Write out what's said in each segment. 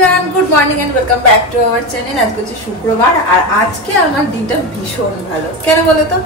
Everyone, good morning and welcome back to our channel. আজকে হচ্ছে শুক্রবার আর আজকে আমার দিনটা ভীষণ ভালো। কেন বলো তো?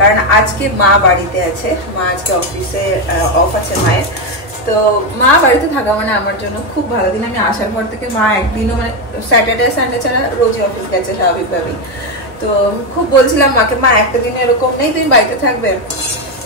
কারণ আজকে মা বাড়িতে আছে। মা আজকে অফিসে অফ আছে মায়ের। তো মা বাড়িতে থাকা মানে আমার জন্য খুব ভালো দিন। আমি আসার পর থেকে মা একদিনও মানে স্যাটারডে সানডে ছাড়া রোজই অফিস গেছে স্বাভাবিকভাবেই। তো খুব বলছিলাম মাকে, মা একটা দিন এরকম নেই তুমি বাড়িতে থাকবে,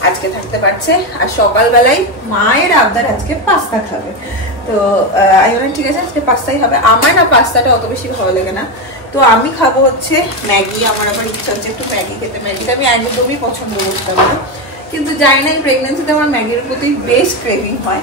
আজকে থাকতে পারছে। আর সকালবেলায় মায়ের আবদার আজকে পাস্তা খাবে। তো আমি বললাম ঠিক আছে আজকে পাস্তাই হবে। আমার না পাস্তাটা অত বেশি ভালো লাগে না, তো আমি খাবো হচ্ছে ম্যাগি। আমার আবার ইচ্ছা হচ্ছে একটু ম্যাগি খেতে। ম্যাগিটা আমি একদমই পছন্দ করতাম না, কিন্তু জানি না প্রেগনেন্সিতে আমার ম্যাগির প্রতি বেশ ক্রেভিং হয়,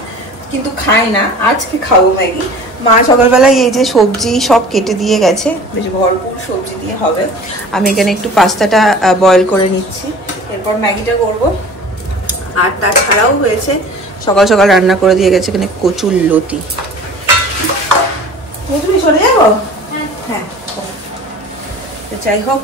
কিন্তু খাই না। আজকে খাবো ম্যাগি। মা সকালবেলায় এই যে সবজি সব কেটে দিয়ে গেছে, বেশ ভরপুর সবজি দিয়ে হবে। আমি এখানে একটু পাস্তাটা বয়েল করে নিচ্ছি, এরপর ম্যাগিটা করবো। আর তাছাড়াও হয়েছে সকাল সকাল রান্না করে দিয়ে গেছে এখানে কচুর লতি। সরে যাবো? হ্যাঁ, যাই হোক,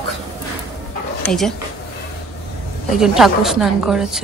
এই যে একজন ঠাকুর স্নান করেছে।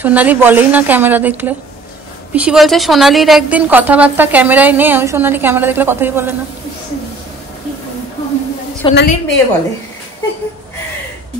সোনালি বলেই না ক্যামেরা দেখলে। পিসি বলছে সোনালির একদিন কথাবার্তা ক্যামেরায় নেই। আমি সোনালি ক্যামেরা দেখলে কথাই বলে না, সোনালির মেয়ে বলে।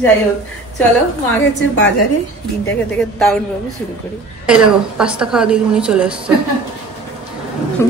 যাই হোক, চলো মা গেছে বাজারে, দিনটাকে থেকে দারুণ ভাবে শুরু করি। এই দেখো পাস্তা খাওয়া দিদিমণি চলে এসছে।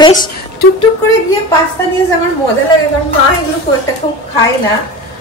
বেশ টুকটুক করে গিয়ে পাস্তা নিয়ে এসে আমার মজা লাগে, কারণ মা এগুলো কোনটা খুব খায় না।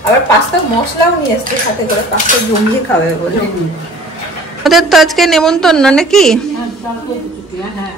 আবার পাস্তা মশলাও নিয়ে এসছে সাথে করে, পাস্তা জমিয়ে খাবে বলে। ওদের তো আজকে নেমন্তন্ন নাকি?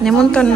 নেমন্তন্ন।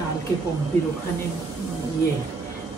কালকে পম্পির ওখানে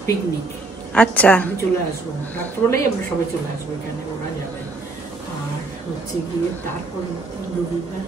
পিকনিক। আচ্ছা, চলে আসবো, রাত্রবেলাই আমরা সবাই চলে আসবো এখানে, ওরা যাবে। আর হচ্ছে গিয়ে তারপর রবিবার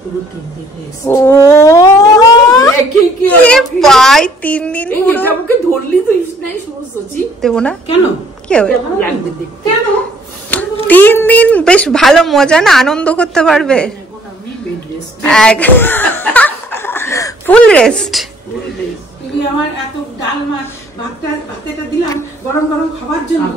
পুরো 3 দিন ও ভাই 3 দিন পুরো আমাকে ধরলি তো ইসনাই সমস্যি দেবো না কেন? কি হবে? লাগবে দেখতে। কেন 3 দিন বেশ ভালো মজা না, আনন্দ করতে পারবে। আমি বেড রেস্ট, ফুল রেস্ট। আমার এত ডাল মাছ ভাতটা দিলাম গরম গরম খাবার জন্য।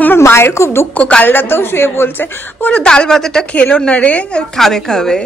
আমার মায়ের খুব দুঃখ, কাল রাতেও শুয়ে বলছে ওরা ডাল ভাতটা খেলো না রে, খাবে খাবে।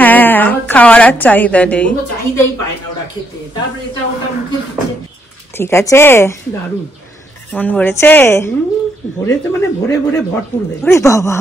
হ্যাঁ, খাওয়ার আর চাহিদা নেই, চাহিদাই পায় না ওরা খেতে। তারপরে এটা ওটা মুখে দিচ্ছে। ঠিক আছে, দারুণ মন ভরেছে। ভরেছে মানে ভরে ভরে ভরপুর হয়ে। ওরে বাবা,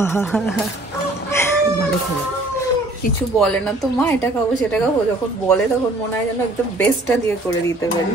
কিছু বলে না তো মা, এটা খাবো সেটা খাবো। যখন বলে তখন মনে হয় যেন একদম বেস্টটা দিয়ে করে দিতে পারি।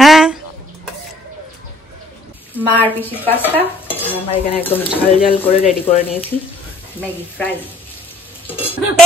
হ্যাঁ, মা আর পিসির পাস্তা আমরা এখানে একদম ঝাল ঝাল করে রেডি করে নিয়েছি। Maggi fry.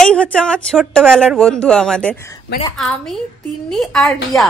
এই হচ্ছে আমার ছোট্টবেলার বন্ধু আমাদের, মানে আমি, তিন্নি আর রিয়া,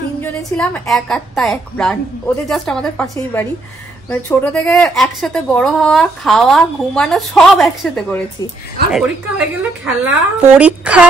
3 জনে ছিলাম এক আত্মা এক প্রাণ। ওদের জাস্ট আমাদের পাশেই বাড়ি। মানে ছোট থেকে একসাথে বড় হওয়া, খাওয়া, ঘুমানো সব একসাথে করেছি। পরীক্ষা হয়ে গেলে খেলা, পরীক্ষা,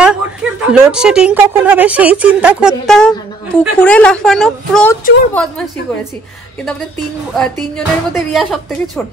লোডশেডিং কখন হবে সেই চিন্তা করতাম, পুকুরে লাফানো, প্রচুর বদমাশি করেছি। কিন্তু আমাদের 3 জনের মধ্যে রিয়া সব থেকে ছোট,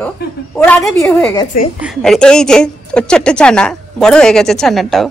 ওর আগে বিয়ে হয়ে গেছে। আর এই যে ওর ছোট্ট ছানা, বড় হয়ে গেছে ছানাটাও।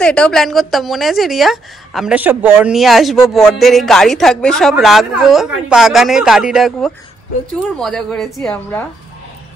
তো এটাও প্ল্যান করতাম, মনে আছে রিয়া? আমরা সব বর নিয়ে আসবো, বরদের এই গাড়ি থাকবে, সব রাখবো, বাগানে গাড়ি রাখবো। প্রচুর মজা করেছি আমরা।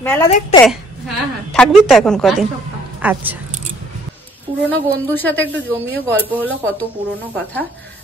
মেলা দেখতে থাকবি তো এখন কদিন? আচ্ছা, পুরনো বন্ধুর সাথে একটু জমিয়ে গল্প হলো, কত পুরনো কথা।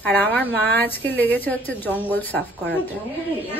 আর আমার মা আজকে লেগেছে হচ্ছে জঙ্গল সাফ করাতে।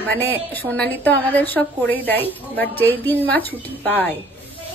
মানে সোনালি তো আমাদের সব করেই দেয়, বাট যেই দিন মা ছুটি পায়,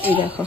এই দেখো,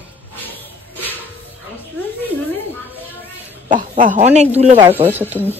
বাহ বাহ, অনেক ধুলো বার করেছো তুমি।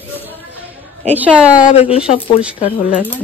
এইসব এগুলো সব পরিষ্কার হলো এখন।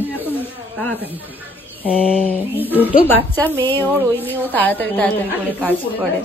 হ্যাঁ, 2টো বাচ্চা মেয়ে ওর, ওই নিয়ে ও তাড়াতাড়ি তাড়াতাড়ি করে কাজ করে।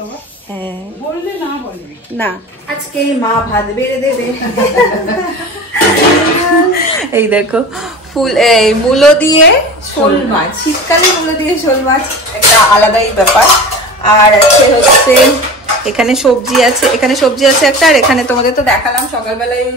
হ্যাঁ, না আজকে মা ভাত বেড়ে দেবে। এই দেখো ফুল, এই মূলো দিয়ে শোল মাছ, শীতকালে মূলো দিয়ে শোল মাছ একটা আলাদাই ব্যাপার। আর হচ্ছে এখানে সবজি আছে, এখানে সবজি আছে একটা। আর এখানে তোমাদের তো দেখালাম সকালবেলায়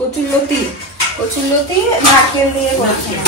কচুর লতি নারকেল দিয়ে করেছিলাম।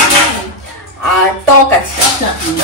আর টক আছে,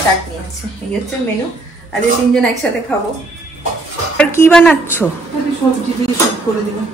চাটনি আছে। এই হচ্ছে মেনু। আর 3 জন একসাথে খাবো। আর কি বানাচ্ছ? সবজি দিয়ে শুট করে দিলাম।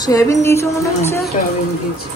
সয়াবিন দিয়েছো মনে হচ্ছে? সয়াবিন দিয়েছি।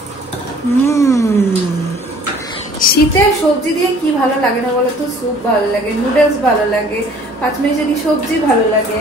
শীতের সবজি দিয়ে কি ভালো লাগে না বলো তো? স্যুপ ভালো লাগে, নুডলস ভালো লাগে, পাঁচমিশালি সবজি ভালো লাগে,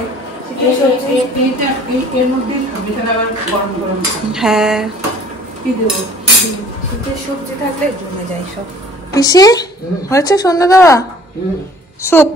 হ্যাঁ সবজি থাকলে জমে যায় সব। পিসি হয়েছে সন্ধ্যা দেওয়া? সুপ।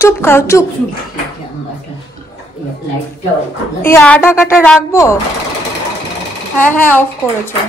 চুপ খাও চুপ। এই আটা কাটা রাখবো? হ্যাঁ হ্যাঁ অফ করেছে।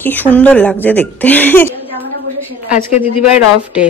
কি সুন্দর লাগছে দেখতে। আজকে দিদিভাইয়ের অফ ডে।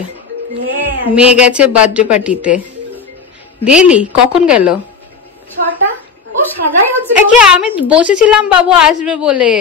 মেয়ে গেছে বার্থডে পার্টিতে। দিলি কখন গেল? আমি বসেছিলাম বাবু আসবে বলে।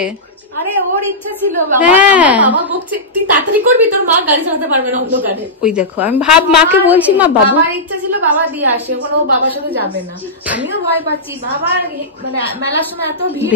আরে ওর ইচ্ছা ছিল বাবা বকছে তুই তাড়াতাড়ি করবি, তোর মা গাড়ি চালাতে পারবে না অন্ধকারে। ওই দেখো আমি মাকে বলছি মা বাবার ইচ্ছা ছিল বাবা দিয়ে আসে, ওখানে ও বাবার সাথে যাবে না। আমিও ভয় পাচ্ছি, বাবার মানে মেলার সময় এত ভিড়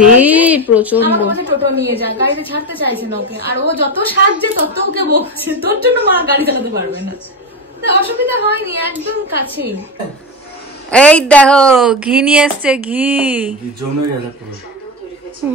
প্রচন্ড। আমার কাছে টোটো নিয়ে যায়, গাড়িতে ছাড়তে চাইছে না ওকে, আর ও যত সাজছে তত ওকে বকছে তোর জন্য মা গাড়ি চালাতে পারবে না। অসুবিধা হয়নি, একদম কাছেই। এই দেখো ঘি নিয়ে এসছে, ঘি।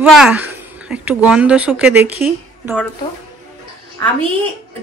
বাহ, একটু গন্ধ শুকে দেখি, ধরো তো। আমি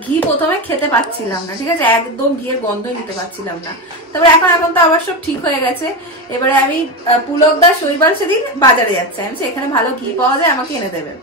ঘি প্রথমে খেতে পাচ্ছিলাম না, ঠিক আছে, একদম ঘিয়ের গন্ধ নিতে পাচ্ছিলাম না। তারপরে এখন তো আবার সব ঠিক হয়ে গেছে। এবারে আমি পুলকদা শনিবার সেদিন বাজারে যাচ্ছে, আমি এখানে ভালো ঘি পাওয়া যায়, আমাকে এনে দেবেন।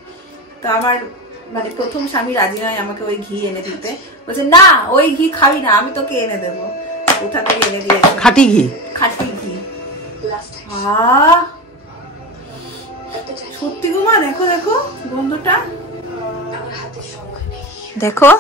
তো আমার মানে প্রথম স্বামী রাজি নয় আমাকে ওই ঘি এনে দিতে, বলছে না ওই ঘি খাবি না, আমি তোকে এনে দেবো। কোথা থেকে এনে দিয়েছে খাঁটি ঘি। খাঁটি ঘি সত্যি গো মা, দেখো দেখো গন্ধটা দেখো।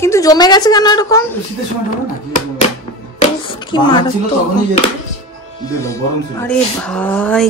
কিন্তু জমে গেছে কেন এরকম? কি মারাত্মক। আরে ভাই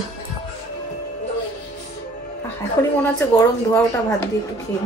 এখনই মনে হচ্ছে গরম ধোয়া ওটা ভাত দিয়ে একটু খেয়ে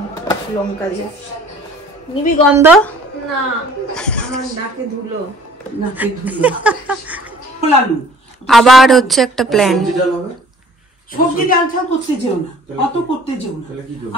লঙ্কা দিয়ে নিবি। গন্ধ না আমার নাকে ধুলো। আবার হচ্ছে একটা প্ল্যান। সবজি ডাল ছাড় করতে যেও না, অত করতে যেও না।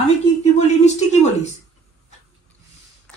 আমি কি বলি, মিষ্টি কি বলিস?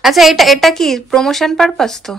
আচ্ছা এটা কি প্রমোশন পারপাস? তো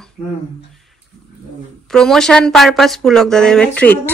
প্রমোশন পারপাস পুলক দাদের ট্রিট।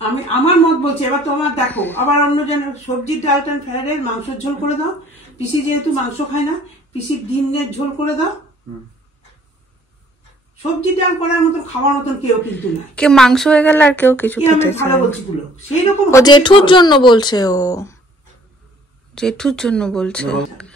আমি আমার মত বলছি, এবার তোমার দেখো আবার অন্য জন সবজির ডালটা ফ্রাইড মাংসের ঝোল করে দাও। পিসি যেহেতু মাংস খায় না, পিসির ডিমের ঝোল করে দাও। সবজি ডাল করার মতন খাওয়ার মতন কেউ কিন্তু না। কেউ মাংস হয়ে গেল আর কেউ কিছু খেতে চায় না। সেই রকম ও জেঠুর জন্য বলছে, ও জেঠুর জন্য বলছে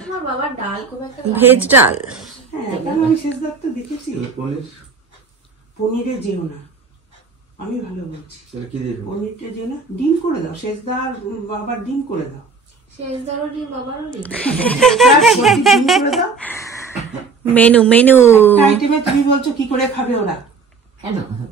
আমার বাবা ডাল খুব একটা ভেজ ডাল। হ্যাঁ আমি শেষ তো দেখেছি। পনিরে যেও না, আমি ভালো বলছি। পনিরটা যেও না, ডিম করে দাও। শেষদার বাবার ডিম করে দাও। শেষদারও ডিম বাবারও ডিম করে দাও। মেনু আইটেমে তুমি বলছো কি করে খাবে ওরা?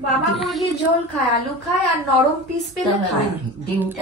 বাবা মুরগির ঝোল খায়, আলু খায়, আর নরম পিস পেলে খায়।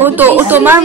ও তোমার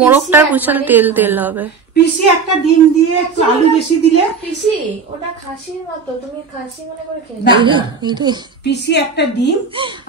মোরগটার পিছনে তেল হবে। পিসি একটা ডিম দিয়ে একটু আলু বেশি দিলে। পিসি ওটা খাসির মতো, তুমি খাসি মনে করে খেয়ে। পিসি একটা ডিম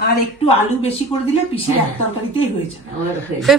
আর একটু আলু বেশি করে দিলে পিসির এক তরকারিতেই হয়ে যাবে।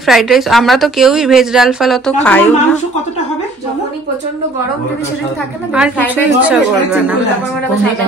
ফ্রাইড রাইস আমরা তো কেউই ভেজ ডাল ফাল তো খাইও না। মাংস কতটা হবে? যখনই প্রচন্ড গরম যদি সেদিন থাকে না, আর কিছু ইচ্ছা করবে না।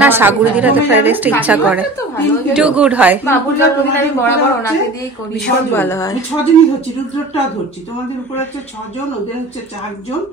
না সাগুরি দিয়ে ফ্রাইড রাইসটা ইচ্ছা করে, টু গুড হয়। বাবুর জন্মদিন আমি বরাবর ওনাকে দিয়েই করি, ভীষণ ভালো হয়। 6 জনই ধরছি, রুদ্রটা ধরছি। তোমাদের উপরে হচ্ছে 6 জন, ওদের হচ্ছে 4 জন,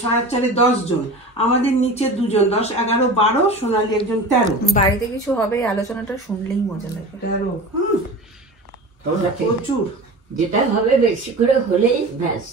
6 আর 4 10 জন, আমাদের নিচে 2 জন, 10 11 12, সোনালী একজন 13। বাড়িতে কিছু হবে, আলোচনাটা শুনলেই মজা লাগে। 13 প্রচুর, যেটা হবে বেশি করে হলেই ব্যাস।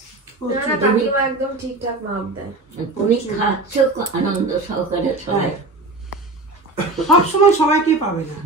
কাকিমা একদম ঠিকঠাক মাপ দেয়। তুমি খাচ্ছ আনন্দ সহকারে সবাই, সবসময় সবাইকে পাবে না।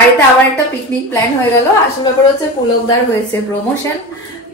বাড়িতে আবার একটা পিকনিক প্ল্যান হয়ে গেল। আসল ব্যাপার হচ্ছে পুলকদার হয়েছে প্রমোশন,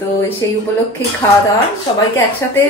তো সেই উপলক্ষে খাওয়া দাওয়া সবাইকে একসাথে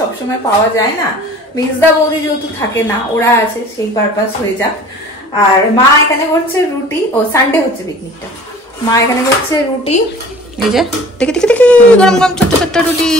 সবসময় পাওয়া যায় না। মিসদা বৌদি যেহেতু থাকে না, ওরা আছে, সেই পারপাস হয়ে যাক। আর মা এখানে করছে রুটি, ও সানডে হচ্ছে পিকনিকটা, মা এখানে করছে রুটি, এই যে দেখি গরম গরম ছোট্ট ছোট্ট রুটি।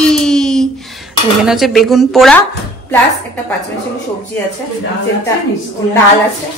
এখানে হচ্ছে বেগুন পোড়া প্লাস একটা পাঁচমিশালি সবজি আছে, ডাল আছে।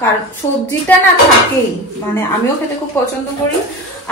কারণ সবজিটা না থাকেই, মানে আমিও খেতে খুব পছন্দ করি,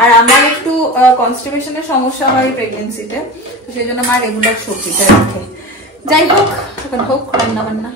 আর আমার একটু কনস্টিপেশনের সমস্যা হয় প্রেগনেন্সিতে, তো সেই জন্য মা রেগুলার সবজিটা রাখে। যাই হোক, এখন হোক রান্না বান্না।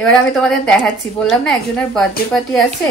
এবার আমি তোমাদের দেখাচ্ছি, বললাম না একজনের বার্থডে পার্টি আছে,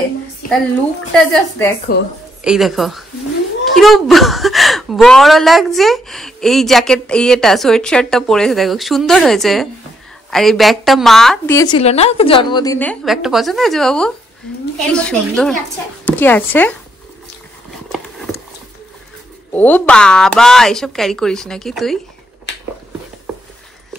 তার লুকটা জাস্ট দেখো। এই দেখো কি কিরম বড় লাগছে। এই জ্যাকেট এটা সোয়েট শার্টটা পরেছে দেখো সুন্দর হয়েছে। আর এই ব্যাগটা মা দিয়েছিল না জন্মদিনে, ব্যাগটা পছন্দ হয়েছে বাবু? কি সুন্দর। কি আছে? ও বাবা, এসব ক্যারি করিস নাকি তুই?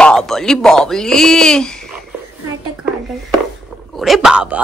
বাবলি বাবলি, ওরে বাবা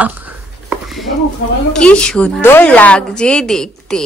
কি সুন্দর লাগছে দেখতে।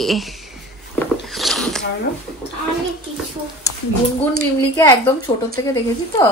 গুনগুন মিমলিকে একদম ছোট থেকে দেখেছি তো,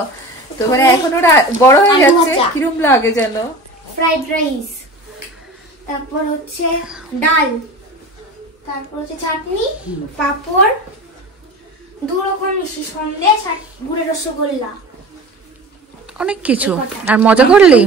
তো মানে এখন ওরা বড় হয়ে যাচ্ছে, কিরম লাগে যেন। ফ্রাইড রাইস, তারপর হচ্ছে ডাল, তারপর হচ্ছে চাটনি, পাঁপড়, 2 রকম মিষ্টি, সন্দেশ আর গুড়ের রসগোল্লা, অনেক কিছু। আর মজা করলি?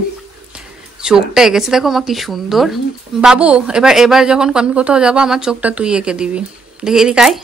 চোখটা এঁকেছে দেখো মা কি সুন্দর। বাবু এবার যখন আমি কোথাও যাবো আমার চোখটা তুই এঁকে দিবি, দেখে এদিকে আয়।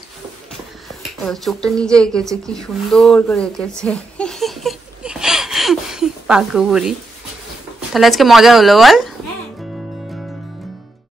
চোখটা নিজে এঁকেছে, কি সুন্দর করে এঁকেছে। পাগল বুড়ি। তাহলে আজকে মজা হলো বল?